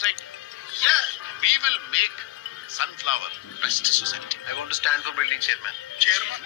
was like, yeah, we will make Sunflower best society. I want to stand for building chairman. Chairman?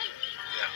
Yeah.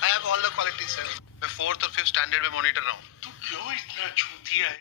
I have all the qualities, sir. मैं 4th और 5th standard में monitor रहा हूँ. तू क्यों इतना चूतिया है?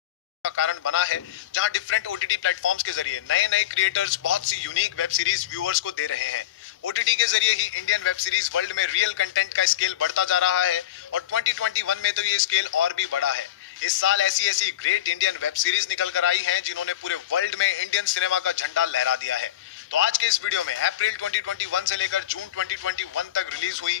का कारण बना है जहां डिफरेंट ओटीटी प्लेटफॉर्म्स के जरिए नए क्रिएटर्स बहुत सी यूनिक वेब सीरीज व्यूअर्स को दे रहे हैं. ओटीटी के जरिए ही इंडियन वेब सीरीज वर्ल्ड में रियल कंटेंट का स्केल बढ़ता जा रहा है और 2021 में तो ये स्केल और भी बढ़ा है. इस साल ऐसी ग्रेट इंडियन वेब सीरीज निकल कर आई हैं जिन्होंने पूरे वर्ल्ड में इंडियन सिनेमा का झंडा लहरा दिया है. तो आज के इस वीडियो में अप्रैल 2021 से लेकर जून 2021 तक रिलीज हुई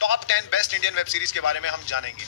top 10 best Indian web series के बारे में हम जानेंगे.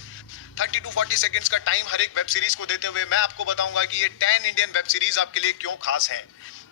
30 to 40 सेकंड्स का टाइम हर एक वेब सीरीज को देते हुए मैं आपको बताऊंगा कि ये 10 इंडियन वेब सीरीज आपके लिए क्यों खास हैं.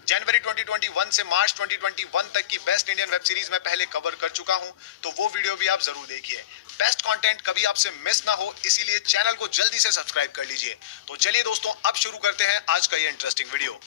जनवरी 2021 से मार्च 2021 तक की बेस्ट इंडियन वेब सीरीज मैं पहले कवर कर चुका हूं, तो वो वीडियो भी आप जरूर देखिए. बेस्ट कंटेंट कभी आपसे मिस ना हो, इसीलिए चैनल को जल्दी से सब्सक्राइब कर लीजिए. तो चलिए दोस्तों, अब शुरू करते हैं आज का ये इंटरेस्टिंग वीडियो.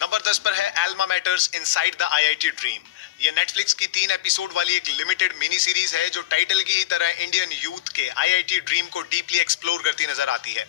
नंबर 10 पर है Elma matters inside the IIT dream. ये नेटफ्लिक्स की 3 एपिसोड वाली एक लिमिटेड मिनी सीरीज है जो टाइटल की ही तरह इंडियन यूथ के आईआईटी ड्रीम को डीपली एक्सप्लोर करती नजर आती है.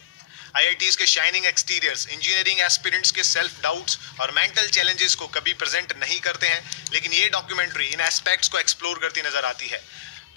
आईआईटीज के शाइनिंग एक्सटीरियर्स इंजीनियरिंग एस्पिरेंट्स के सेल्फ डाउट्स और मेंटल चैलेंजेस को कभी प्रेजेंट नहीं करते हैं, लेकिन ये डॉक्यूमेंट्री इन एस्पेक्ट्स को एक्सप्लोर करती नजर आती है.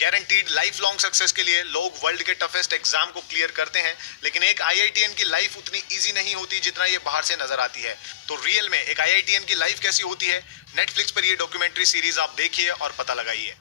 गारंटीड लाइफ लॉन्ग सक्सेस के लिए लोग वर्ल्ड के टफेस्ट एग्जाम को क्लियर करते हैं, लेकिन एक आईआईटीएन की लाइफ उतनी इजी नहीं होती जितना ये बाहर से नजर आती है. तो रियल में एक आईआईटीएन की लाइफ कैसी होती है, नेटफ्लिक्स पर ये डॉक्यूमेंट्री सीरीज आप देखिए और पता लगाइए.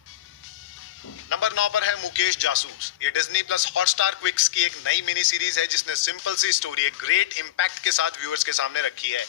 नंबर 9 पर है मुकेश जासूस. ये डिज्नी प्लस हॉटस्टार क्विक्स की एक नई मिनी सीरीज है जिसने सिंपल सी स्टोरी एक ग्रेट इंपैक्ट के साथ व्यूअर्स के सामने रखी है.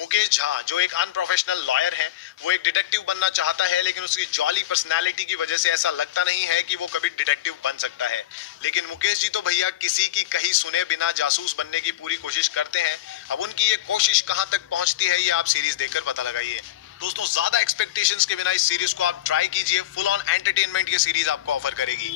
मुकेश झा जो एक अनप्रोफेशनल लॉयर हैं, वो एक डिटेक्टिव बनना चाहता है, लेकिन उसकी जॉली पर्सनालिटी की वजह से ऐसा लगता नहीं है कि वो कभी डिटेक्टिव बन सकता है. लेकिन मुकेश जी तो भैया किसी की कहीं सुने बिना जासूस बनने की पूरी कोशिश करते हैं. अब उनकी ये कोशिश कहां तक पहुंचती है, ये आप सीरीज देखकर पता लगाइए. दोस्तों, ज्यादा एक्सपेक्टेशंस के बिना इस सीरीज को आप ट्राई कीजिए. फुल ऑन एंटरटेनमेंट ये सीरीज आपको ऑफर करेगी.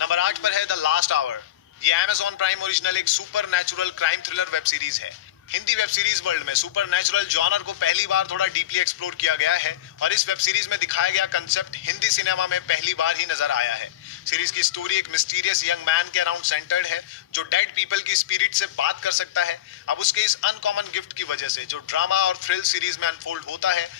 नंबर 8 पर है द लास्ट आवर. ये Amazon प्राइम ओरिजिनल एक super natural crime thriller web series है. हिंदी वेब सीरीज वर्ल्ड में सुपर नेचुरल जॉनर को पहली बार थोड़ा डीपली एक्सप्लोर किया गया है और इस वेब सीरीज में दिखाया गया कंसेप्ट हिंदी सिनेमा में पहली बार ही नजर आया है. सीरीज की स्टोरी एक मिस्टीरियस यंग मैन के अराउंड सेंटर्ड है जो डेड पीपल की स्पिरिट से बात कर सकता है. अब उसके इस अनकॉमन गिफ्ट की वजह से जो ड्रामा और थ्रिल सीरीज में अनफोल्ड होता है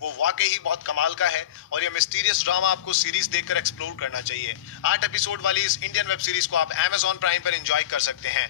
वो वाकई ही बहुत कमाल का है और यह मिस्टीरियस ड्रामा आपको सीरीज देखकर एक्सप्लोर करना चाहिए. 8 एपिसोड वाली इस इंडियन वेब सीरीज को आप Amazon प्राइम पर एंजॉय कर सकते हैं.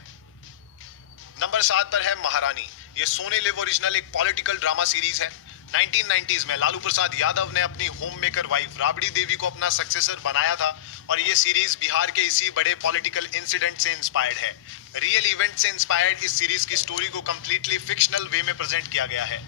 नंबर 7 पर है महारानी. ये सोनी लिव ओरिजिनल एक पॉलिटिकल ड्रामा सीरीज है. 1990s में लालू प्रसाद यादव ने अपनी home maker wife Rabri Devi को अपना सक्सेसर बनाया था और ये सीरीज बिहार के इसी बड़े पॉलिटिकल इंसिडेंट से इंस्पायर्ड है. रियल इवेंट से इंस्पायर्ड इस सीरीज की स्टोरी को कंप्लीटली फिक्शनल वे में प्रेजेंट किया गया है.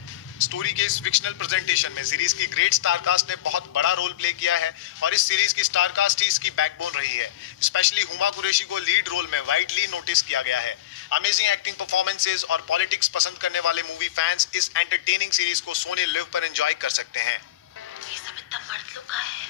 स्टोरी के इस फिक्शनल प्रेजेंटेशन में सीरीज की ग्रेट स्टारकास्ट ने बहुत बड़ा रोल प्ले किया है और इस सीरीज की स्टारकास्ट ही इसकी बैकबोन रही है. स्पेशली हुमा कुरैशी को लीड रोल में वाइडली नोटिस किया गया है. अमेजिंग एक्टिंग परफॉर्मेंसेस और पॉलिटिक्स पसंद करने वाले मूवी फैंस इस एंटरटेनिंग सीरीज को सोनी लिव पर एंजॉय कर सकते हैं. ये सब इतना मर्द लोग का है,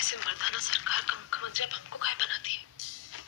ऐसे मर्दाना सरकार का मुख्यमंत्री अब हमको काय बनाती है.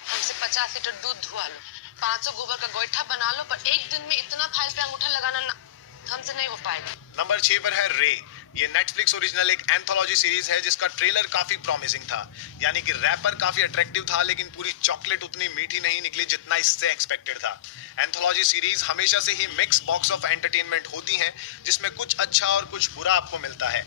हमसे 50 लीटर दूध धुआ लो, 500 गोबर का गोईठा बना लो, पर एक दिन में इतना फाइल पे अंगूठा लगाना ना हमसे नहीं हो पाएगा. नंबर 6 पर है रे. ये नेटफ्लिक्स ओरिजिनल एक एंथोलॉजी सीरीज है जिसका ट्रेलर काफी प्रॉमिसिंग था. यानी कि रैपर काफी अट्रैक्टिव था, लेकिन पूरी चॉकलेट उतनी मीठी नहीं निकली जितना इससे एक्सपेक्टेड था. एंथोलॉजी सीरीज हमेशा से ही मिक्स बॉक्स ऑफ एंटरटेनमेंट होती हैं जिसमें कुछ अच्छा और कुछ बुरा आपको मिलता है.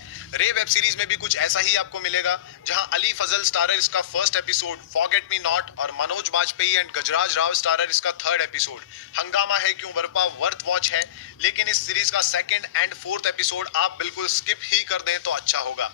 रे वेब सीरीज में भी कुछ ऐसा ही आपको मिलेगा, जहां अली फजल स्टारर इसका first episode forget me not और मनोज बाजपेयी एंड गजराज राव स्टारर इसका थर्ड एपिसोड हंगामा है क्यों बरपा वर्थ वॉच है. लेकिन इस सीरीज का सेकंड एंड फोर्थ एपिसोड आप बिल्कुल स्किप ही कर दें तो अच्छा होगा.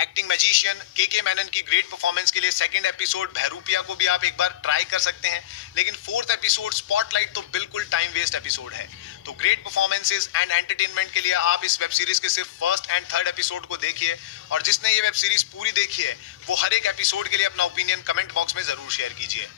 एक्टिंग मैजिशियन के मैनन की ग्रेट परफॉर्मेंस के लिए सेकंड एपिसोड भैरूपिया को भी आप एक बार ट्राई कर सकते हैं, लेकिन फोर्थ एपिसोड स्पॉटलाइट तो बिल्कुल टाइम वेस्ट एपिसोड है. तो ग्रेट परफॉर्मेंसेस एंड एंटरटेनमेंट के लिए आप इस वेब सीरीज के सिर्फ फर्स्ट एंड थर्ड एपिसोड को देखिए और जिसने ये वेब सीरीज पूरी देखी है वो हर एक एपिसोड के लिए अपना ओपिनियन कमेंट बॉक्स में जरूर शेयर कीजिए.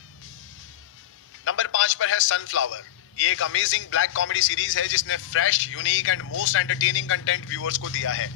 नंबर 5 पर है सनफ्लावर. ये एक अमेजिंग ब्लैक कॉमेडी सीरीज है जिसने fresh, unique and most entertaining content viewers को दिया है.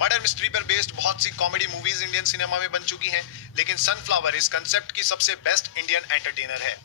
मर्डर मिस्ट्री पर बेस्ड बहुत सी कॉमेडी मूवीज इंडियन सिनेमा में बन चुकी हैं, लेकिन सनफ्लावर इस कंसेप्ट की सबसे बेस्ट इंडियन एंटरटेनर है.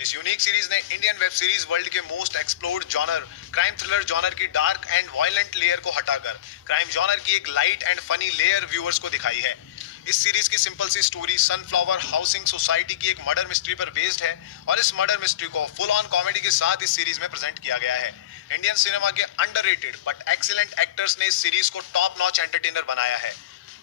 इस यूनिक सीरीज ने इंडियन वेब सीरीज वर्ल्ड के most explored genre crime thriller genre की डार्क एंड वायलेंट लेयर को हटाकर क्राइम जॉनर की एक light and funny layer viewers को दिखाई है. इस सीरीज की सिंपल सी स्टोरी सनफ्लावर हाउसिंग सोसाइटी की एक मर्डर मिस्ट्री पर बेस्ड है और इस मर्डर मिस्ट्री को फुल ऑन कॉमेडी के साथ इस सीरीज में प्रेजेंट किया गया है। इंडियन सिनेमा के अंडररेटेड बट एक्सीलेंट एक्टर्स ने इस सीरीज को टॉप नॉच एंटरटेनर बनाया है।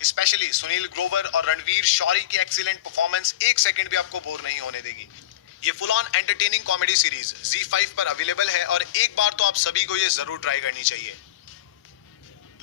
स्पेशली सुनील ग्रोवर और रणवीर शौरी की एक्सीलेंट परफॉर्मेंस एक सेकंड भी आपको बोर नहीं होने देगी। ये full on entertaining comedy series ZEE5 पर अवेलेबल है और एक बार तो आप सभी को ये जरूर ट्राई करनी चाहिए।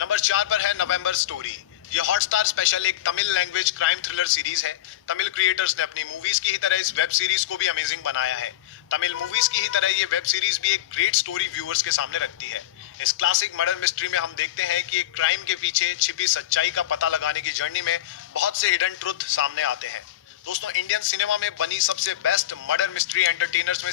नंबर 4 पर है नवंबर स्टोरी। ये हॉटस्टार स्पेशल एक Tamil language crime thriller series है। तमिल क्रिएटर्स ने अपनी मूवीज की ही तरह इस वेब सीरीज को भी अमेजिंग बनाया है। तमिल मूवीज की ही तरह ये वेब सीरीज भी एक ग्रेट स्टोरी व्यूअर्स के सामने रखती है। इस क्लासिक मर्डर मिस्ट्री में हम देखते हैं कि एक क्राइम के पीछे छिपी सच्चाई का पता लगाने की जर्नी में बहुत से हिडन ट्रुथ सामने आते हैं। दोस्तों, इंडियन सिनेमा में बनी सबसे बेस्ट मर्डर मिस्ट्री एंटरटेनर्स में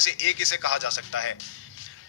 से एक इसे कहा जा सकता है।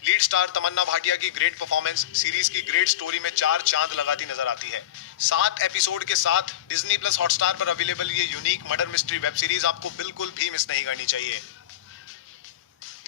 लीड स्टार तमन्ना भाटिया की ग्रेट परफॉर्मेंस सीरीज की ग्रेट स्टोरी में 4 चांद लगाती नजर आती है। 7 एपिसोड के साथ डिज्नी प्लस हॉटस्टार पर अवेलेबल ये unique murder mystery web series आपको बिल्कुल भी मिस नहीं करनी चाहिए।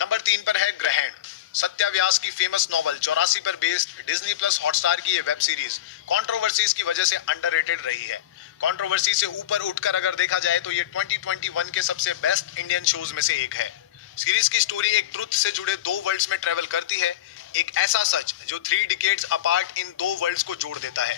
नंबर 3 पर है ग्रहण। सत्या व्यास की फेमस नॉवल 84 पर बेस्ड डिज्नी प्लस हॉटस्टार की ये वेब सीरीज कंट्रोवर्सीज की वजह से अंडररेटेड रही है। कंट्रोवर्सी से ऊपर उठकर अगर देखा जाए तो ये 2021 के सबसे बेस्ट इंडियन शोज में से एक है। सीरीज की स्टोरी एक ट्रुथ से जुड़े 2 वर्ल्ड्स में ट्रेवल करती है, एक ऐसा सच जो 3 डिकेड्स अपार्ट इन 2 वर्ल्ड्स को जोड़ देता है।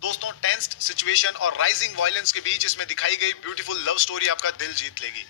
दोस्तों, टेंस्ड सिचुएशन और राइजिंग वायलेंस के बीच इसमें दिखाई गई ब्यूटीफुल लव स्टोरी आपका दिल जीत लेगी।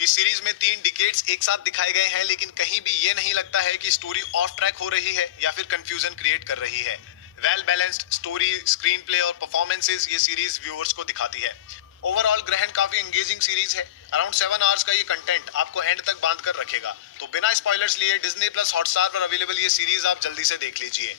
इस सीरीज में 3 डिकेड्स एक साथ दिखाए गए हैं, लेकिन कहीं भी ये नहीं लगता है कि स्टोरी ऑफ ट्रैक हो रही है या फिर कंफ्यूजन क्रिएट कर रही है। Well balanced story, screen play और परफॉर्मेंसेस ये सीरीज व्यूअर्स को दिखाती है। ओवरऑल ग्रहण काफी एंगेजिंग सीरीज है। अराउंड 7 आवर्स का ये कंटेंट आपको एंड तक बांध कर रखेगा। तो बिना स्पॉयलर्स लिए डिज्नी प्लस हॉटस्टार पर अवेलेबल ये सीरीज आप जल्दी से देख लीजिए।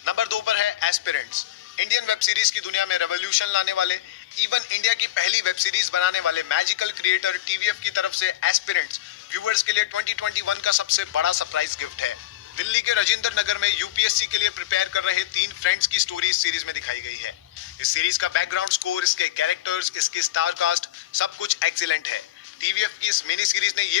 नंबर 2 पर है एस्पिरेंट्स। इंडियन वेब सीरीज की दुनिया में रेवोल्यूशन लाने वाले, इवन इंडिया की पहली वेब सीरीज बनाने वाले मैजिकल क्रिएटर TVF की तरफ से एस्पिरेंट्स व्यूअर्स के लिए 2021 का सबसे बड़ा सरप्राइज गिफ्ट है। दिल्ली के राजेंद्र नगर में UPSC के लिए प्रिपेयर कर रहे 3 फ्रेंड्स की स्टोरी इस सीरीज में दिखाई गई है। इस सीरीज का बैकग्राउंड स्कोर, इसके कैरेक्टर्स, इसकी स्टार कास्ट सब कुछ एक्सीलेंट है। TVF की इस मिनी सीरीज ने ये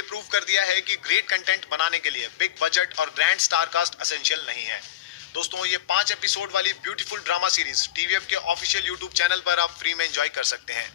प्रूव कर दिया है कि ग्रेट कंटेंट बनाने के लिए बिग बजट और ग्रैंड स्टार कास्ट एसेंशियल नहीं है। दोस्तों, ये 5 एपिसोड वाली ब्यूटीफुल ड्रामा सीरीज TVF के ऑफिशियल YouTube चैनल पर आप फ्री में एंजॉय कर सकते हैं।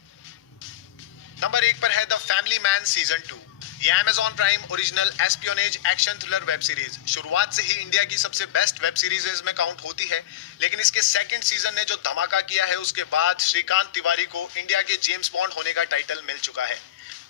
नंबर 1 पर है द फैमिली मैन सीजन 2। ये Amazon prime original espionage action thriller web series शुरुआत से ही इंडिया की सबसे बेस्ट वेब सीरीज में काउंट होती है, लेकिन इसके सेकंड सीजन ने जो धमाका किया है उसके बाद श्रीकांत तिवारी को इंडिया के जेम्स बॉन्ड होने का टाइटल मिल चुका है।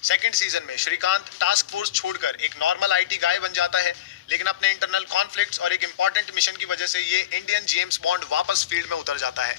सेकंड सीजन में श्रीकांत टास्क फोर्स छोड़कर एक नॉर्मल IT गाय बन जाता है, लेकिन अपने इंटरनल कॉन्फ्लिक्ट्स और एक इंपॉर्टेंट मिशन की वजह से ये इंडियन जेम्स बॉन्ड वापस फील्ड में उतर जाता है।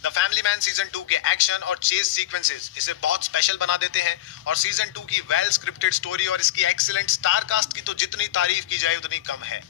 द फैमिली मैन सीजन 2 के एक्शन और चेस सीक्वेंसेस इसे बहुत स्पेशल बना देते हैं और सीजन 2 की वेल स्क्रिप्टेड स्टोरी और इसकी एक्सीलेंट स्टार कास्ट की तो जितनी तारीफ की जाए उतनी कम है।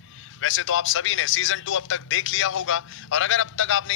वैसे तो आप सभी ने सीजन 2 अब तक देख लिया होगा और अगर अब तक आपने